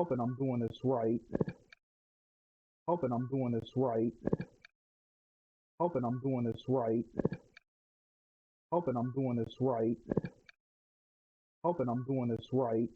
Hoping I'm doing this right. Hoping I'm doing this right. Hoping I'm doing this right. Hoping I'm doing this right. Hoping I'm doing this right.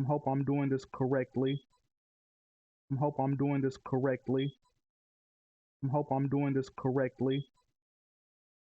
I hope I'm doing this correctly. I hope I'm doing this correctly. I hope I'm doing this correctly.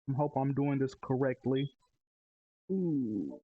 I hope I'm doing this correctly. Ooh.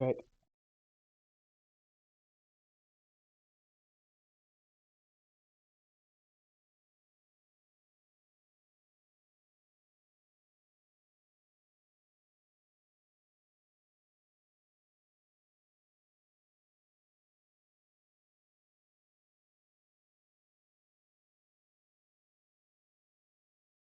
Check.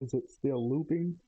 Is it still looping?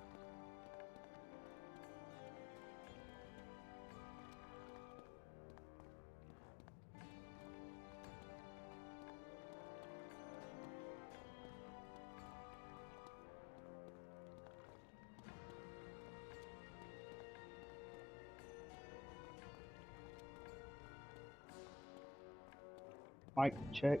Mic check.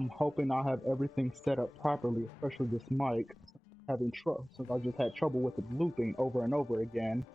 I'm hoping I have everything set up properly, especially this mic. Having trouble since I just had trouble with it looping over and over again.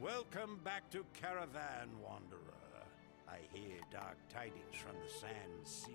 Welcome back to Caravan, Wanderer. I hear dark tidings from the Sand Sea.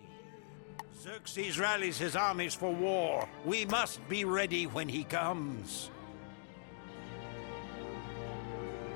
Xerxes rallies his armies for war. We must be ready when he comes.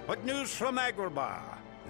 What news from Agrabah?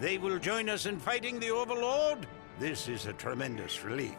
They will join us in fighting the Overlord? This is a tremendous relief.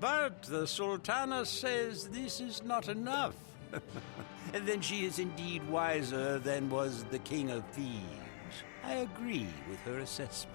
But the Sultana says this is not enough. And then she is indeed wiser than was the King of Thieves. I agree with her assessment.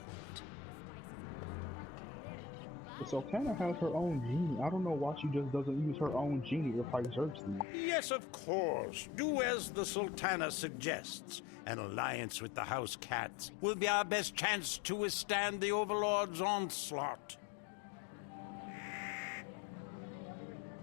The Sultana has her own genie. I don't know why she just doesn't use her own genie to fight Xerxes. Yes, of course. Do as the Sultana suggests. An alliance with the House Cats will be our best chance to withstand the Overlord's onslaught.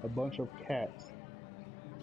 A bunch of cats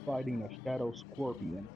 fighting a shadow scorpion.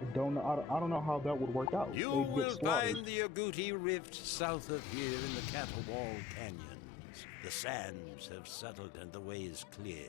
I don't know how that would work out. You will find the Agouti Rift south of here in the Cattle Wall Canyons. The sands have settled and the way is clear.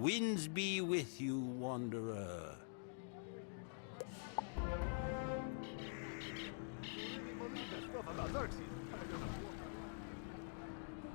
Winds be with you, Wanderer.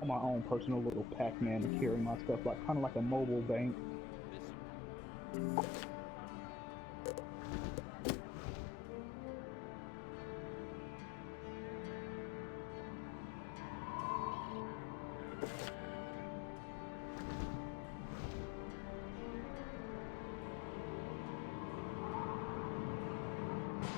On my own personal little Pac-Man to carry my stuff, like kind of like a mobile bank.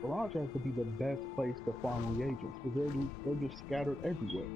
Mirage has to be the best place to farm reagents because they're just scattered everywhere.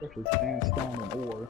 Especially sandstone and ore.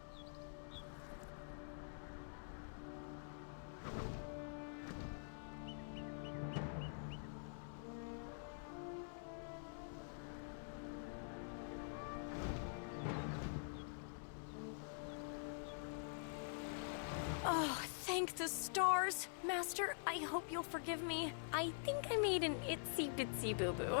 Oh, thank the stars! Master, I hope you'll forgive me. I think I made an itsy-bitsy boo-boo.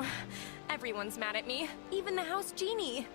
Everyone's mad at me, even the house genie.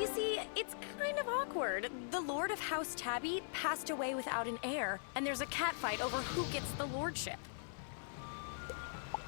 You see, it's kind of awkward. The Lord of House Tabby passed away without an heir, and there's a catfight over who gets the lordship.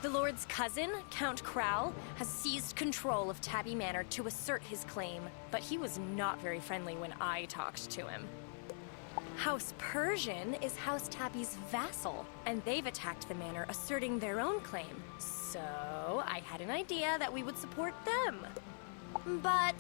The Lord's cousin, Count Crowl, has seized control of Tabby Manor to assert his claim, but he was not very friendly when I talked to him. House Persian is House Tabby's vassal, and they've attacked the manor, asserting their own claim. So, I had an idea that we would support them. But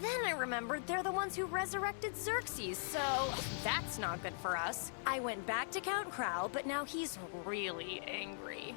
then I remembered they're the ones who resurrected Xerxes, so that's not good for us. I went back to Count Crowl, but now he's really angry.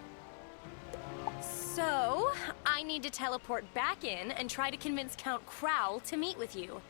So, I need to teleport back in and try to convince Count Crowl to meet with you.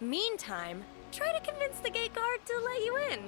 Meantime, try to convince the gate guard to let you in.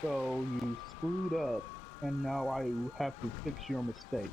So you screwed up, and now I have to fix your mistake.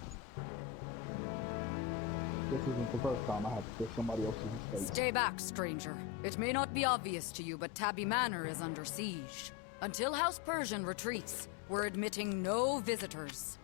This isn't the first time I have to fix somebody else's mistake. Stay back, stranger. It may not be obvious to you, but Tabby Manor is under siege. Until House Persian retreats, we're admitting no visitors.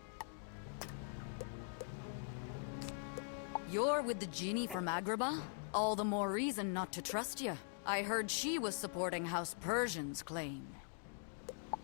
You're with the genie from Agrabah? All the more reason not to trust you. I heard she was supporting House Persian's claim.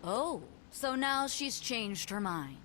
Oh, so now she's changed her mind.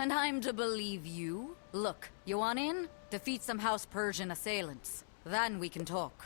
And I'm to believe you? Look, you want in? Defeat some House Persian assailants. Then we can talk.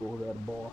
Go to that boss.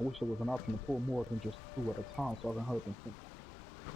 I wish there was an option to pull more than just two at a time, so I can hurt them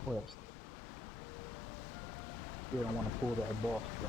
quest. Yeah, I want to pull that boss though.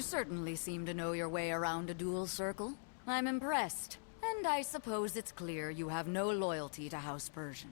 You certainly seem to know your way around a dual circle. I'm impressed. And I suppose it's clear you have no loyalty to House Persian.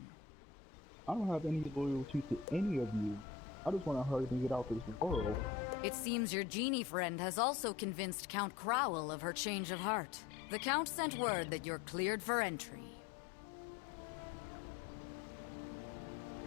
I don't have any loyalty to any of you. I just want to hurry and get out this world. It seems your genie friend has also convinced Count Crowell of her change of heart. The Count sent word that you're cleared for entry.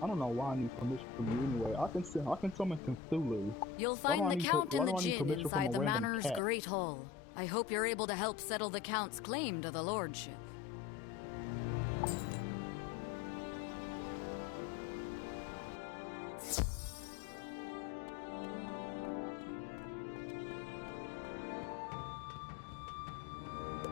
I don't know why I need permission from you anyway. I can summon Cthulhu. You'll find the Count and the Djinn inside the Manor's cat? Great Hall. I hope you're able to help settle the Count's claim to the Lordship.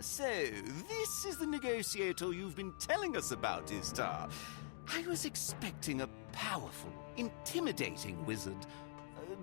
So, this is the negotiator you've been telling us about, Istar. I was expecting a powerful, intimidating wizard,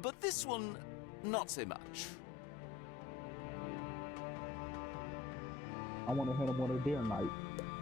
but this one, not so much. I want to hit him with a deer knight.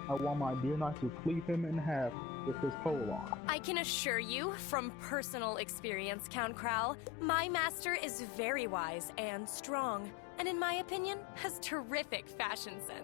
I want my deer knight to cleave him in half with his pole on. I can assure you, from personal experience, Count Crowell, my master is very wise and strong, and in my opinion, has terrific fashion sense.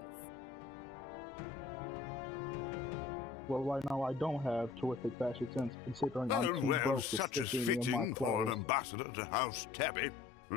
Well, right now I don't have terrific fashion sense, considering I'm too well, broke to such is stick any of my fitting for an clothes. ambassador to House Tabby.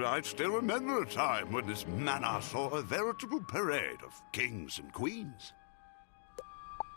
I still remember a time when this manor saw a veritable parade of kings and queens.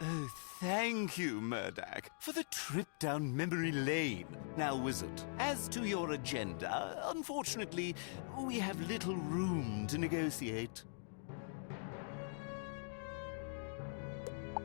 Oh, thank you, Murdoch, for the trip down memory lane. Now, Wizard, as to your agenda, unfortunately, we have little room to negotiate.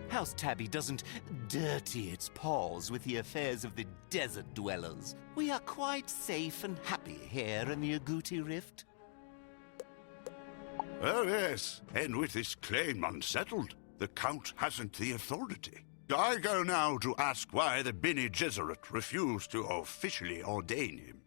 House Tabby doesn't dirty its paws with the affairs of the desert dwellers. We are quite safe and happy here in the Agouti Rift. Oh yes, and with this claim unsettled, the Count hasn't the authority. I go now to ask why the Bene Gesserit refused to officially ordain him.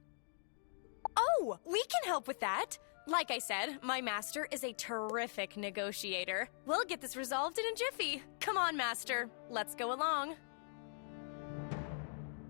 Oh, we can help with that. Like I said, my master is a terrific negotiator. We'll get this resolved in a jiffy. Come on, master. Let's go along.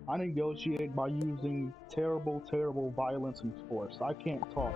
I negotiate by using terrible, terrible violence and force. I can't talk.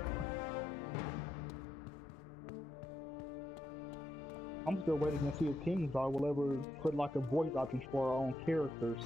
I'm still waiting to see if King's Eye will ever put like a voice option for our own characters.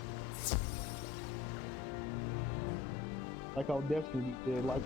Like how Destiny did, like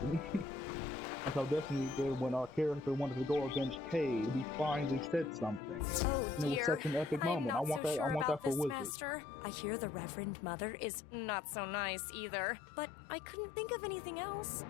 how Destiny did when our character wanted to go against Cade. We finally said something. Oh And it dear. was such an epic moment. I want that About for this, Wizard. master. I hear the Reverend Mother is not so nice either, but I couldn't think of anything else.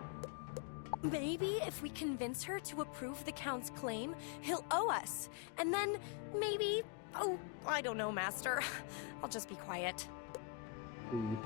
Maybe if we convince her to approve the Count's claim, he'll owe us. And then, maybe... Oh, I don't know, Master. I'll just be quiet. Please.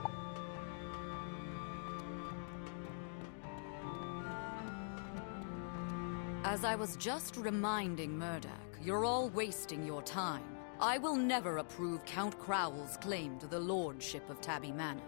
As I was just reminding Murdoch, you're all wasting your time. I will never approve Count Crowell's claim to the lordship of Tabby Manor.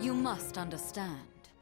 You must understand.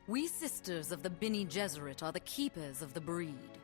We sisters of the Bene Gesserit are the keepers of the breed.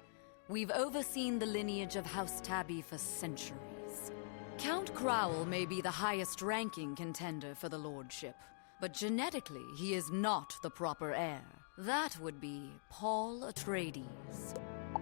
We've overseen the lineage of House Tabby for centuries. Count Crowell may be the highest-ranking contender for the lordship, but genetically he is not the proper heir. That would be Paul Atreides.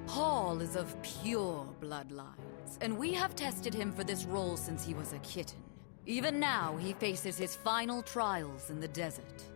Paul is of pure bloodlines, and we have tested him for this role since he was a kitten. Even now, he faces his final trials in the desert.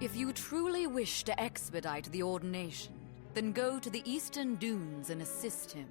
If you truly wish to expedite the ordination, then go to the Eastern Dunes and assist him.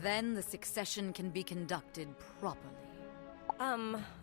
Then the succession can be conducted properly.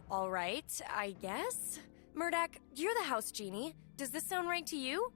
All right, I guess? Murdoch, you're the house genie. Does this sound right to you?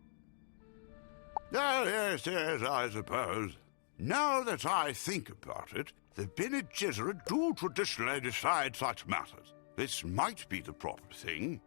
Oh, yes, I suppose. Now that I think about it, the Bene Gesserit do traditionally decide such matters. This might be the proper thing.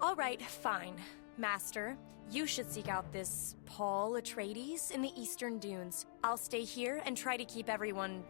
All right, fine. Master, you should seek out this Paul Atreides in the Eastern Dunes. I'll stay here and try to keep everyone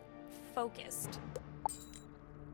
focused.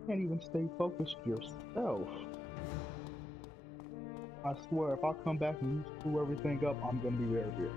Can't even stay focused yourself. I swear, if I come back and you screw everything up, I'm gonna be very weird.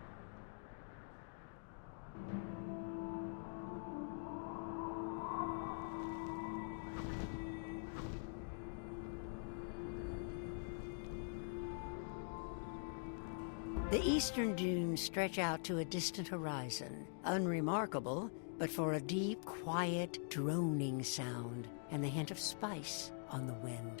The eastern dunes stretch out to a distant horizon, unremarkable, but for a deep, quiet, droning sound and the hint of spice on the wind.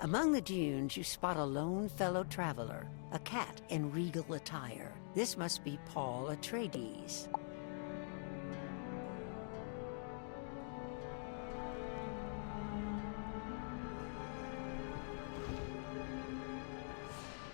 Among the dunes, you spot a lone fellow traveler, a cat in regal attire. This must be Paul Atreides.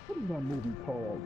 What is that movie called?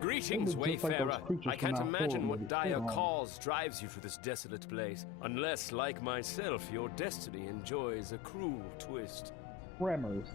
Greetings, It looks just like Wayfarer. those creatures I can't from that imagine horror what movie. dire Hold on. cause drives you to this desolate place. Unless, like myself, your destiny enjoys a cruel twist. Tremors.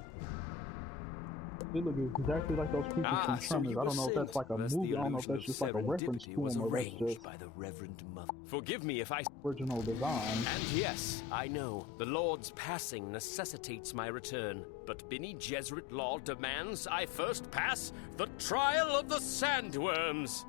They look exactly like those creatures from So Tremors. you I were don't know if that's like a Thus, movie. the I don't know if illusion that's of just like a reference serendipity to was them or that's arranged just by the Reverend Mother. Forgive me if I... original design. And yes, I know, the Lord's passing necessitates my return, but Bene Gesserit law demands I first pass the trial of the sandworms.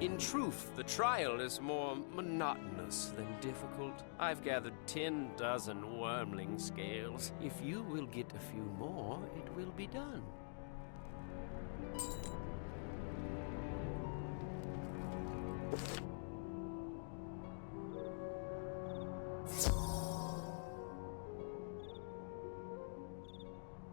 In truth, the trial is more monotonous than difficult. I've gathered 10 dozen wormling scales. If you will get a few more, it will be done.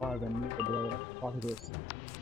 Rather than me, bro. I could just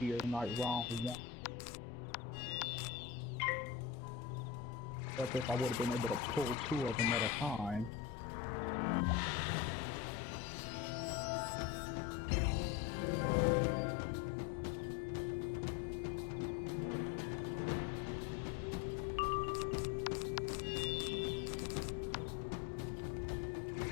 here night wrong for one. That's if I would have been able to pull 2 of them at a time.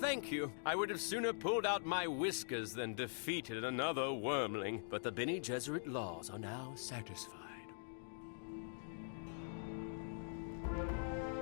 Thank you. I would have sooner pulled out my whiskers than defeated another wormling, but the Bene Gesserit laws are now satisfied.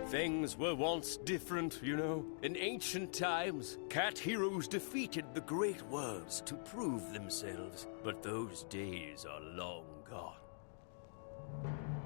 Things were once different, you know. In ancient times, cat heroes defeated the great worms to prove themselves, but those days are long gone.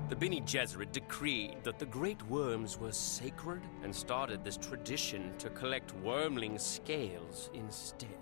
The Bene Gesserit decreed that the great worms were sacred and started this tradition to collect wormling scales instead.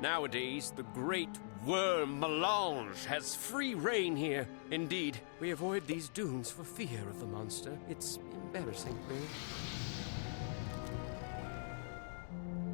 Nowadays, the great worm Mirage has free reign here. Indeed, we avoid these dunes for fear of the monster. It's embarrassing, really.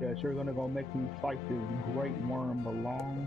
Yeah, you're gonna go make me fight this great worm along.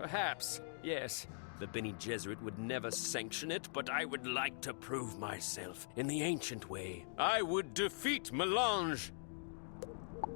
Perhaps, yes. The Bene Gesserit would never sanction it, but I would like to prove myself in the ancient way. I would defeat Melange.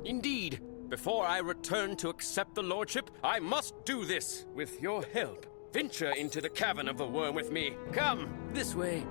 Indeed. Before I return to accept the lordship, I must do this with your help. Venture into the cavern of the worm with me. Come, this way.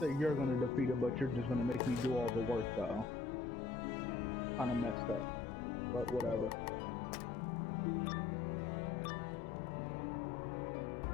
So you're gonna defeat it, but you're just gonna make me do all the work, though. Kinda messed up, but whatever.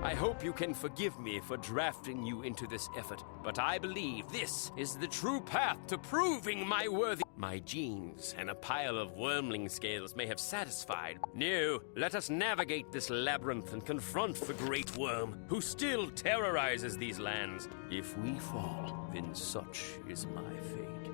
I hope you can forgive me for drafting you into this effort, but I believe this is the true path to proving my worthy. My genes and a pile of wormling scales may have satisfied. No, let us navigate this labyrinth and confront the great worm, who still terrorizes these lands. If we fall, then such is my fate.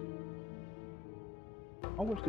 I wish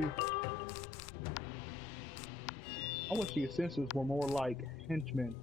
the assassins were more like henchmen.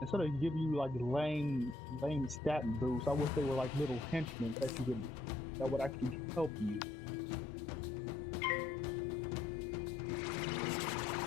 Instead of give you like lame stat boosts, I wish they were like little henchmen that would actually help you.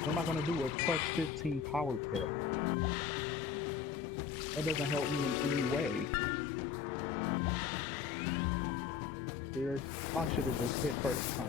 What am I gonna do with plus 15 power tip? That doesn't help me in any way. Here, I should have just hit first time.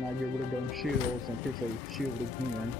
Now get rid of them shields and pick a shield again.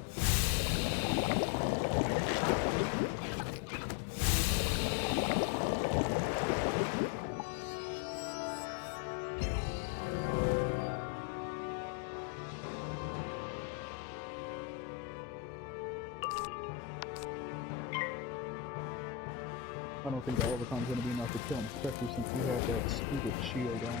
I don't think that overtime's gonna be enough to kill him, especially since we have that stupid shield on.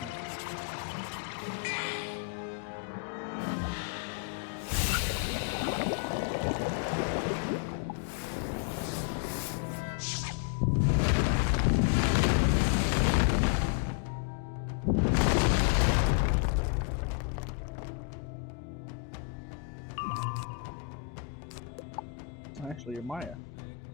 Actually, Maya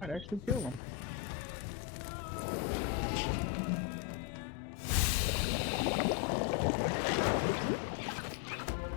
might actually kill him.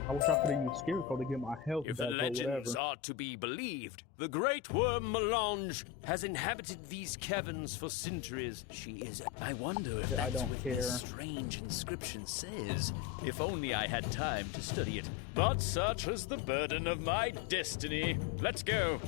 I wish I could have used Scarecrow to get my health If back, the or whatever. legends are to be believed, the great worm Mirage has inhabited these caverns for centuries. She is. I wonder if I that's don't what care. this strange inscription says. If only I had time to study it. But such is the burden of my destiny. Let's go.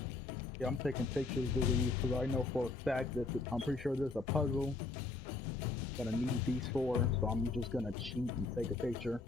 Yeah, I'm taking pictures of these because I know for a fact that I'm pretty sure there's a puzzle. Gonna need these four, so I'm just gonna cheat and take a picture.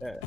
Yeah.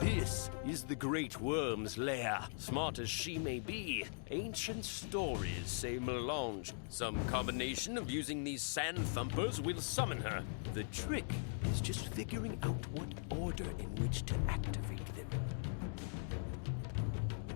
This is the great worm's lair. Smart as she may be, ancient stories say Mirage. Some combination of using these sand thumpers will summon her. The trick is just figuring out what order in which to activate them.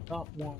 Top one.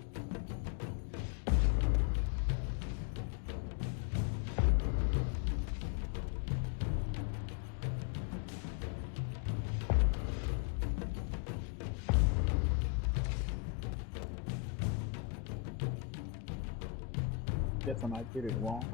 Guess I might get it wrong.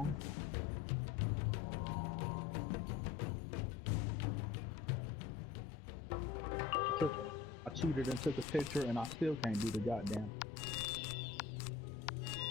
I cheated and took a picture and I still can't do the goddamn.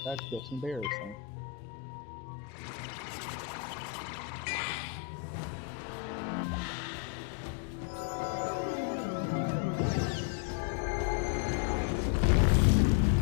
That's just embarrassing.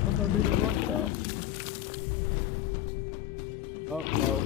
What's I do the right though? Oh no.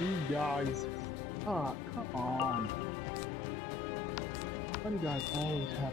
You guys. Ah, come on. Why do you guys always have...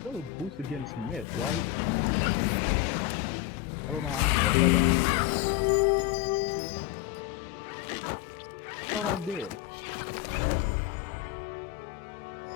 Still a boost against myth, right? I don't know how I did.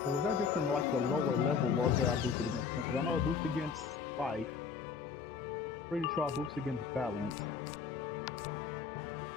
So was that just in like the lower level or did I boost against? Because I know I boost against fight. Pretty sure I boost against balance.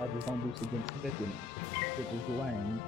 I just don't boost against fitness, which is lame.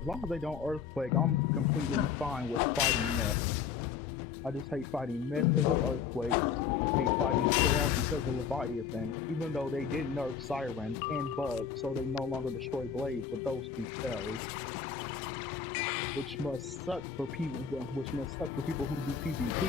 As long as they don't earthquake, I'm completely fine with fighting myth. I just hate fighting myth because of earthquake. I hate fighting storm because of Leviathan, even though they did nerf Siren and Bug, so they no longer destroy blades with those two spells. Which must suck for people who do PvP.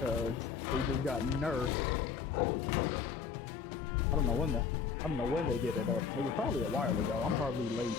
Because they just got nerfed. I don't know when they did it up. It was probably a while ago. I'm probably late.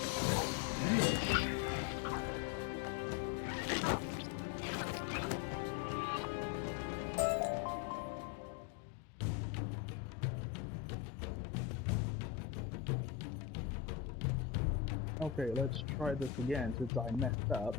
Okay, let's try this again since I messed up.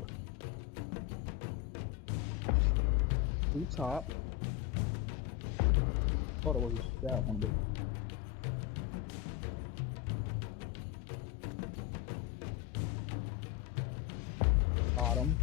To top. Thought it was that one, but bottom.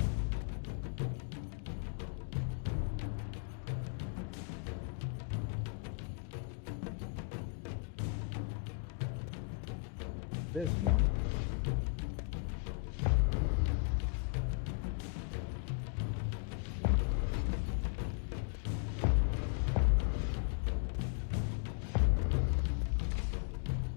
This one.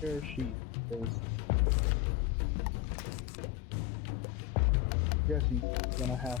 There she is. Guess he's gonna have.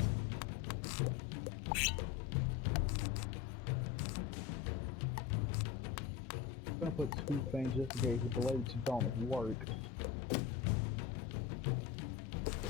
I'm gonna put two things just in case the blades don't work.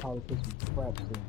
Probably put some traps in.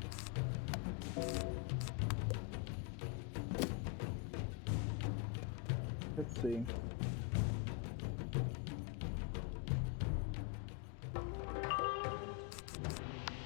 Let's see.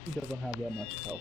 He doesn't have that much health.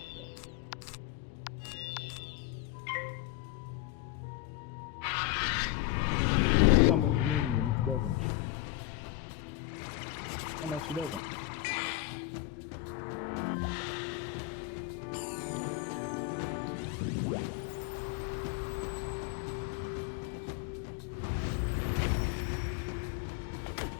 Some of the minions doesn't. How much he doesn't?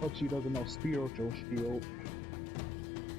But she doesn't know spiritual shield.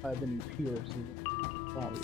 I have any piercing. Valuable.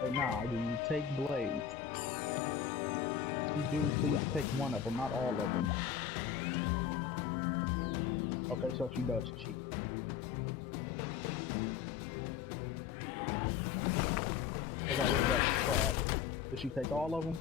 Hey, now, do you take blades? You do, please take one of them, not all of them. Okay, so she does cheat. I got rid of that crap. Did she take all of them?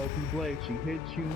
So if you blade, she hits you,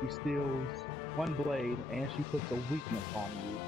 she steals one blade, and she puts a weakness on you.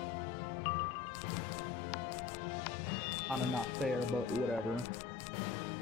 Kinda not fair, but whatever.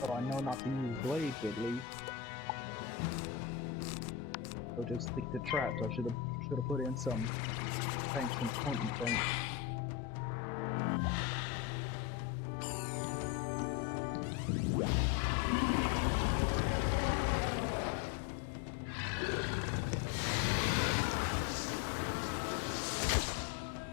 So I know not to use blades at least. So just stick to traps. I should have put in some potent things.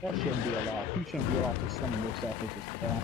That shouldn't be allowed. You shouldn't be allowed to summon yourself as a spell.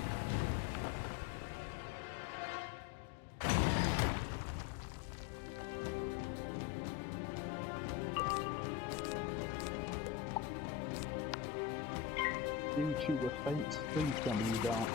Do you shoot with feints? Please tell me you don't.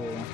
Yeah.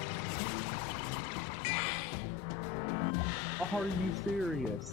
Are you serious?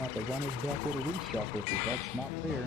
Not to run his back with a reshuffle, because that's not fair.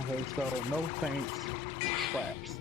Okay, so no feints, traps.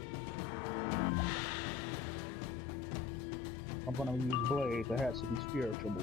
I'm gonna use blades. It has to be spiritual.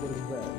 What is that?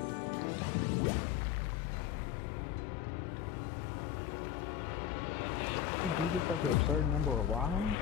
You do this after a certain number of rounds?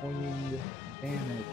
Pointing damage.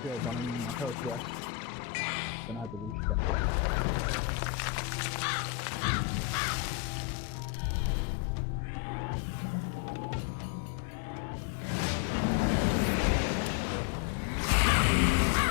Still running my health rest. Gonna have to reach that.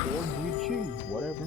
Or do you choose? Whatever.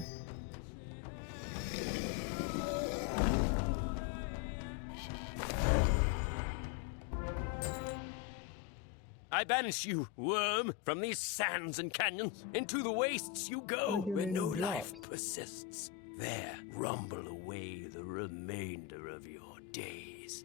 I banish you, worm, from these sands and canyons. Into the wastes you go, where no life persists. There rumble away the remainder of your days.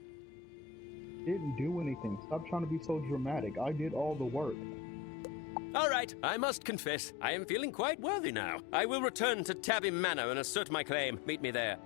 Ew. didn't do anything. Stop trying to be so dramatic. I did all the work. All right, I must confess, I am feeling quite worthy now. I will return to Tabby Manor and assert my claim. Meet me there.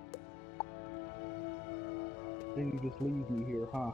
Then you just leave me here, huh?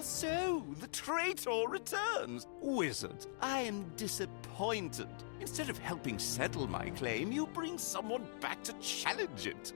So, the traitor returns. Wizard, I am disappointed. Instead of helping settle my claim, you bring someone back to challenge it.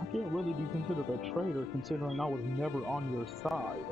I can't really be considered a traitor considering I was never on your side.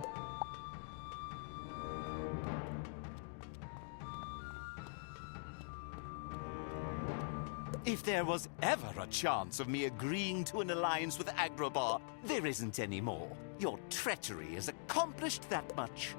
If there was ever a chance of me agreeing to an alliance with Agrabah, there isn't anymore. Your treachery has accomplished that much.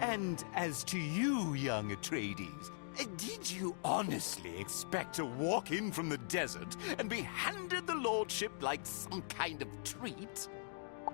And as to you, young Atreides, did you honestly expect to walk in from the desert and be handed the lordship like some kind of treat?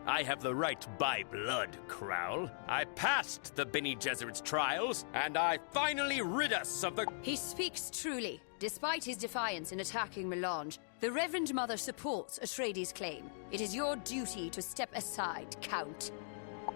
I have the right by blood, Crowl. I passed the Bene Gesserit's trials, and I finally rid us of the... He speaks truly. Despite his defiance in attacking Mirage, the Reverend Mother supports Atreides' claim. It is your duty to step aside, Count.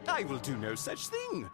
I will do no such thing.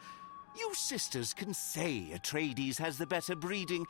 You sisters can say Atreides has the better breeding,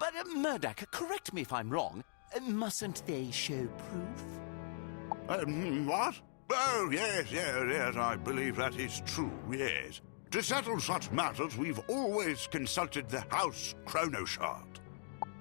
but Murdoch, correct me if I'm wrong, mustn't they show proof? What? Oh, yes, I believe that is true, yes. To settle such matters, we've always consulted the House Chronoshard.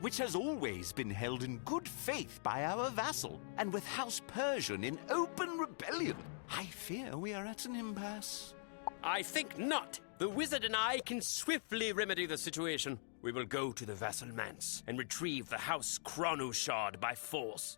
Which has always been held in good faith by our vassal, and with House Persian in open rebellion. I fear we are at an impasse. I think not. The wizard and I can swiftly remedy the situation. We will go to the vassal manse and retrieve the House Chronoshard by force.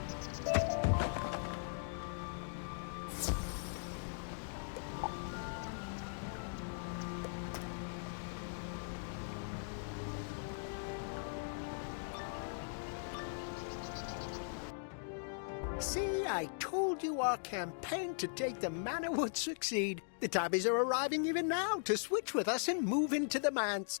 See, I told you our campaign to take the manor would succeed. The Tabbies are arriving even now to switch with us and move into the manse.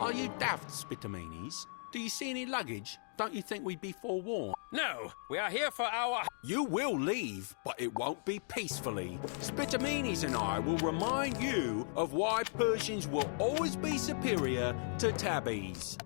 Are you daft, Spitaminis? Do you see any luggage? Don't you think we'd be forewarned? No, we are here for our... You will leave, but it won't be peacefully. Spitaminis and I will remind you of why Persians will always be superior to Tabbies.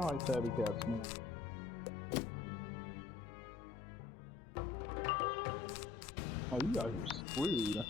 I like Tabby Cats, man. Oh, you guys are screwed.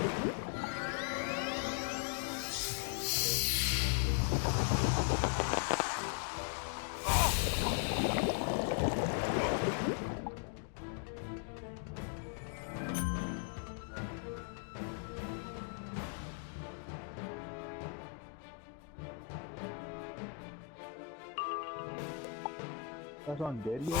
That's undead yet?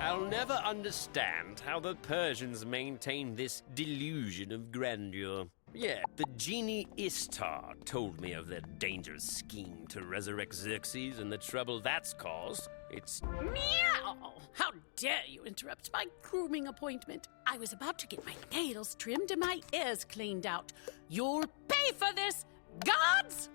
I'll never understand how the Persians maintain this delusion of grandeur. Yeah, the genie Istar told me of their dangerous scheme to resurrect Xerxes and the trouble that's caused. It's... Meow! How dare you interrupt my grooming appointment? I was about to get my nails trimmed and my ears cleaned out. You'll pay for this, gods!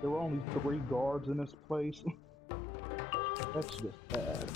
There were only 3 guards in this place. That's just bad.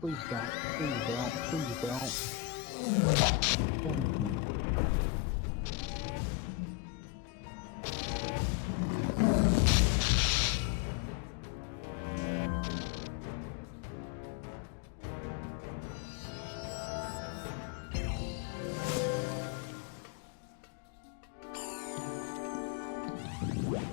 Please don't. Please don't. Please don't.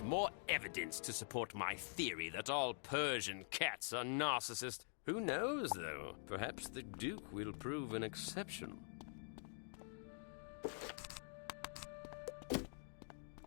need more evidence to support my theory that all Persian cats are narcissists. Who knows, though? Perhaps the Duke will prove an exception.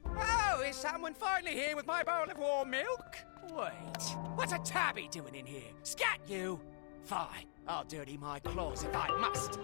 Oh, is someone finally here with my bowl of warm milk? Wait, what's a tabby doing in here? Scat, you! Fine, I'll dirty my claws if I must.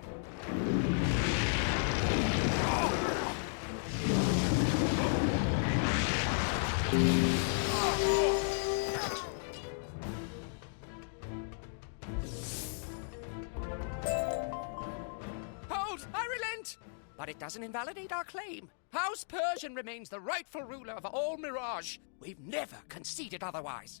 Hold! I relent! But it doesn't invalidate our claim. House Persian remains the rightful ruler of all Mirage. We've never conceded otherwise.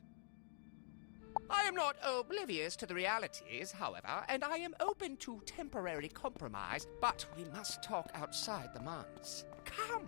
I am not oblivious to the realities, however, and I am open to temporary compromise, but we must talk outside the months. Come!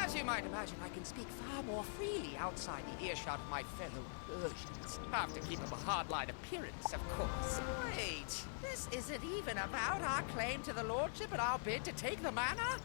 As you might imagine, I can speak far more freely outside the earshot of my fellow Persians. Have to keep up a hardline appearance, of course. Wait, this isn't even about our claim to the lordship and our bid to take the manor?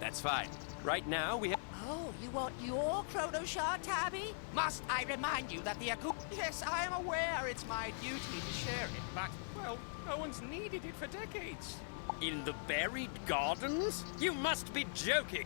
That's fine. Right now, we have... Oh, you want your chrono shard, Tabby? Must I remind you that the Aku... Yes, I am aware it's my duty to share it, but, well, no one's needed it for decades. In the buried gardens? You must be joking.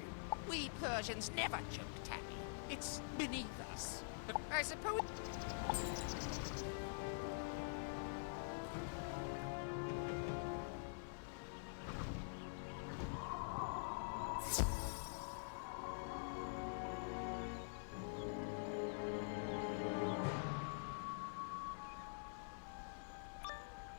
We Persians never joke, Tabby. It's beneath us. I suppose...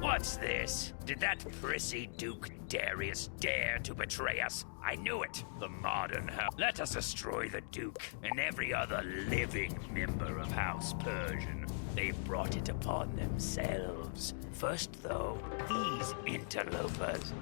What's this? Did that prissy Duke Darius dare to betray us? I knew it. The modern house. Let us destroy the Duke and every other living member of House Persian. They've brought it upon themselves. First, though, these interlopers.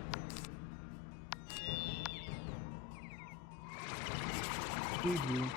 GG.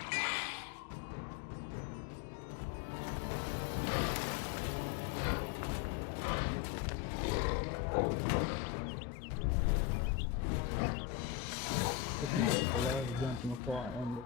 Before I end it.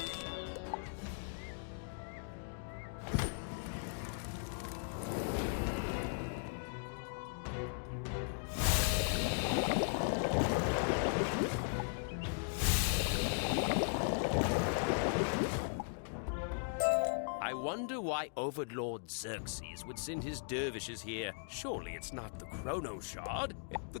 I wonder why Overlord Xerxes would send his dervishes here. Surely it's not the Chrono Shard. The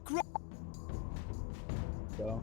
So.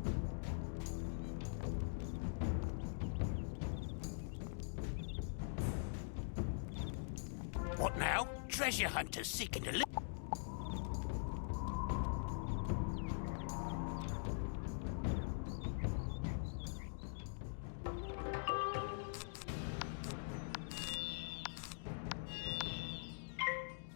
What now? Treasure hunters seeking to live.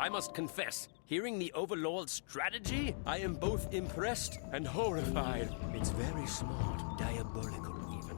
I must confess, hearing the Overlord's strategy, I am both impressed and horrified. It's very smart, diabolical even.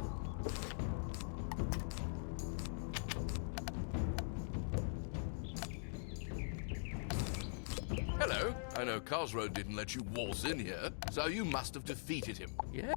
know Cosro didn't let you waltz in here, so you must have defeated him. Yeah.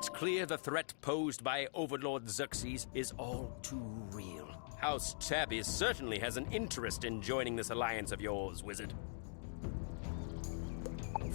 It's clear the threat posed by Overlord Xerxes is all too real. House Tabby certainly has an interest in joining this alliance of yours, Wizard.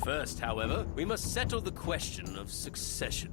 First, however, we must settle the question of succession.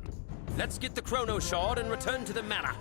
Let's get the Chrono Shard and return to the manor.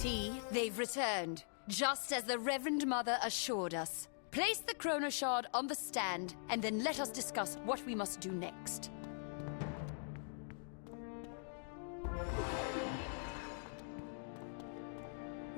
See, they've returned, just as the Reverend Mother assured us. Place the Chrono Shard on the stand, and then let us discuss what we must do next.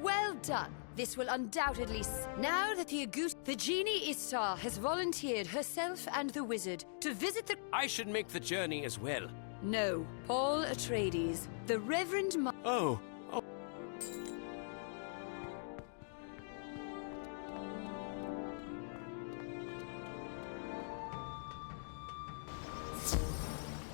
Well done. This will undoubtedly now that the Genie Istar has volunteered herself and the wizard to visit the... I should make the journey as well. No, Paul Atreides, the Reverend Oh,